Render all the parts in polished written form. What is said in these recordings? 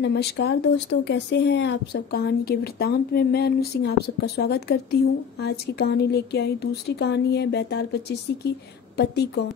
नमस्कार दोस्तों, कैसे हैं आप सब। कहानी के वृत्तांत में मैं अनु सिंह आप सबका स्वागत करती हूँ। आज की कहानी लेके आई दूसरी कहानी है बैताल पचीसी की पति कौन।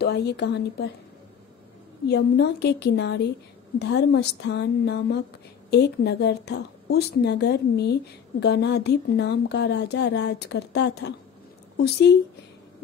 तो आइए कहानी पर। यमुना के किनारे धर्मस्थान नामक एक नगर था। उस नगर में गणाधिप नाम का राजा राज करता था। उसी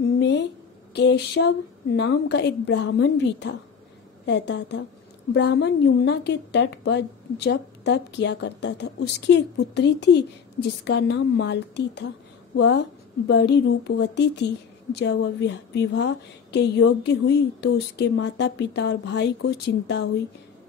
में केशव नाम का एक ब्राह्मण भी रहता था। ब्राह्मण यमुना के तट पर जप तप किया करता था। उसकी एक पुत्री थी जिसका नाम मालती था। वह बड़ी रूपवती थी। जब वह विवाह के योग्य हुई तो उसके माता पिता और भाई को चिंता हुई।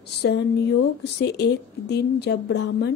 संयोग से एक दिन जब ब्राह्मण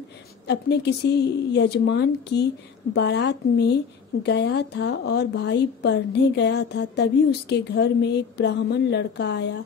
अपने किसी यजमान की बारात में गया था और भाई पढ़ने गया था, तभी उसके घर में एक ब्राह्मण लड़का आया।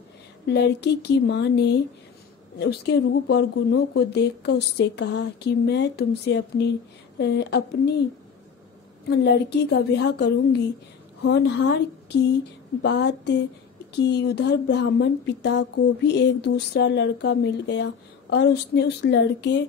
लड़की की माँ ने उसके रूप और गुणों को देखकर उससे कहा कि मैं तुमसे अपनी लड़की का विवाह करूंगी। होनहार की बात कि उधर ब्राह्मण पिता को भी एक दूसरा लड़का मिल गया और उसने उस लड़के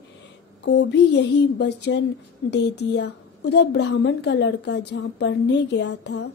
को भी यही वचन दे दिया। उधर ब्राह्मण का लड़का जहाँ पढ़ने गया था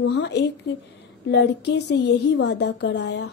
वहाँ एक लड़के से यही वादा कराया।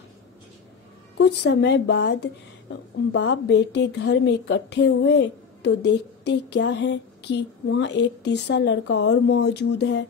कुछ समय बाद बाप बेटे घर में इकट्ठे हुए तो देखते क्या है कि वहाँ एक तीसरा लड़का और मौजूद है।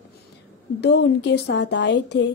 दो उनके साथ आए थे।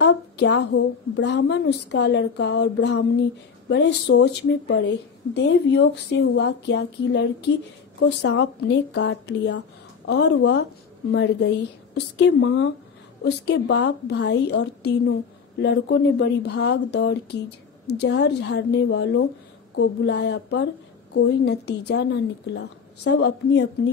अब क्या हो। ब्राह्मण, उसका लड़का और ब्राह्मणी बड़े सोच में पड़े। देव योग से हुआ क्या कि लड़की को सांप ने काट लिया और वह मर गई। उसके माँ, उसके बाप, भाई और तीनों लड़कों ने बड़ी भाग दौड़ की। जहर झाड़ने वालों को बुलाया पर कोई नतीजा न निकला। सब अपनी अपनी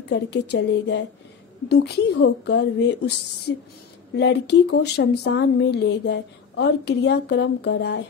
करके चले गए। दुखी होकर वे उस लड़की को शमशान में ले गए और क्रियाक्रम कराए।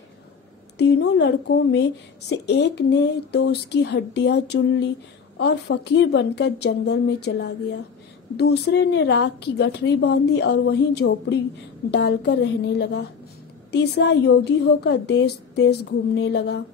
तीनों लड़कों में से एक ने तो उसकी हड्डियां चुन ली और फकीर बनकर जंगल में चला गया। दूसरे ने राख की गठरी बांधी और वहीं झोपड़ी डालकर रहने लगा। तीसरा योगी होकर देश देश घूमने लगा।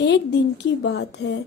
एक दिन की बात है,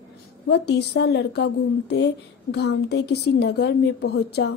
वह तीसरा लड़का घूमते घामते किसी नगर में पहुंचा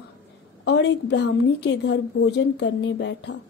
और एक ब्राह्मणी के घर भोजन करने बैठा।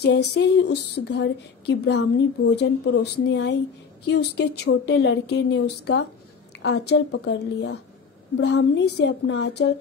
जैसे ही उस घर की ब्राह्मणी भोजन परोसने आई कि उसके छोटे लड़के ने उसका आंचल पकड़ लिया। ब्राह्मणी से अपना आंचल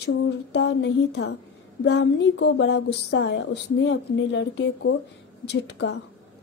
छूटता नहीं था। ब्राह्मणी को बड़ा गुस्सा आया। उसने अपने लड़के को झटका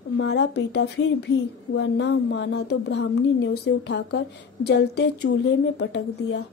मारा पीटा, फिर भी वह न माना तो ब्राह्मणी ने उसे उठाकर जलते चूल्हे में पटक दिया।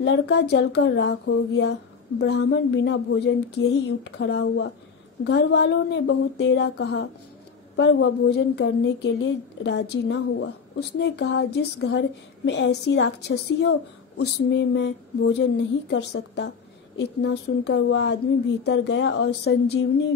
लड़का जलकर राख हो गया। ब्राह्मण बिना भोजन किए ही उठ खड़ा हुआ। घर वालों ने बहुत तेरा कहा पर वह भोजन करने के लिए राजी न हुआ। उसने कहा, जिस घर में ऐसी राक्षसी हो उसमें मैं भोजन नहीं कर सकता। इतना सुनकर वह आदमी भीतर गया और संजीवनी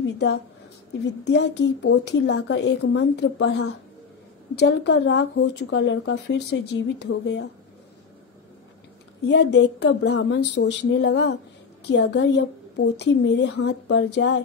विद्या की पोथी लाकर एक मंत्र पढ़ा। जलकर राख हो चुका लड़का फिर से जीवित हो गया। यह देखकर ब्राह्मण सोचने लगा कि अगर यह पोथी मेरे हाथ पड़ जाए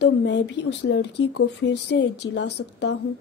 तो मैं भी उस लड़की को फिर से जिला सकता हूँ।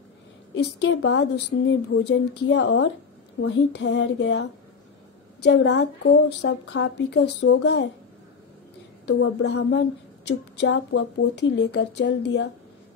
इसके बाद उसने भोजन किया और वहीं ठहर गया। जब रात को सब खा पीकर सो गए तो वह ब्राह्मण चुपचाप वह पोथी लेकर चल दिया।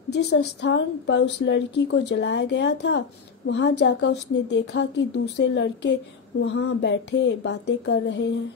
जिस स्थान पर उस लड़की को जलाया गया था वहां जाकर उसने देखा कि दूसरे लड़के वहां बैठे बातें कर रहे हैं।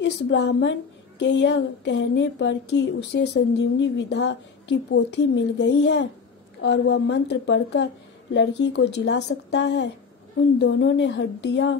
इस ब्राह्मण के यह कहने पर कि उसे संजीवनी विद्या की पोथी मिल गई है और वह मंत्र पढ़कर लड़की को जिला सकता है, उन दोनों ने हड्डियां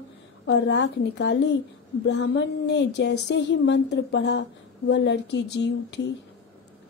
और राख निकाली। ब्राह्मण ने जैसे ही मंत्र पढ़ा वह लड़की जी उठी।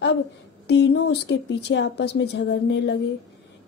अब तीनों उसके पीछे आपस में झगड़ने लगे।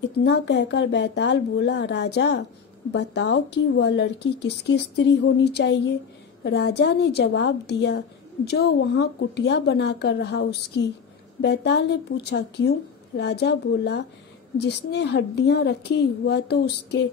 इतना कहकर बैताल बोला, राजा बताओ कि वह लड़की किसकी स्त्री होनी चाहिए। राजा ने जवाब दिया, जो वहां कुटिया बनाकर रहा उसकी। बैताल ने पूछा, क्यों। राजा बोला, जिसने हड्डियां रखी वह तो उसके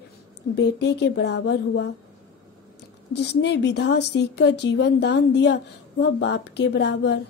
बेटे के बराबर हुआ। जिसने विधा सीखकर जीवन दान दिया वह बाप के बराबर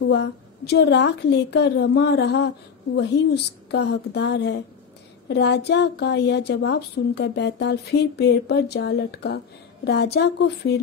हुआ। जो राख लेकर रमा रहा वही उसका हकदार है। राजा का यह जवाब सुनकर बैताल फिर पेड़ पर जा लटका। राजा को फिर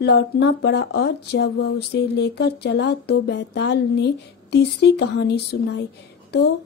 लौटना पड़ा और जब वह उसे लेकर चला तो बैताल ने तीसरी कहानी सुनाई। तो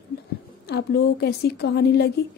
आप लोगों को कैसी कहानी लगी?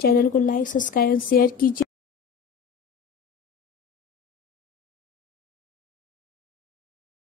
चैनल को लाइक, सब्सक्राइब, शेयर कीजिए।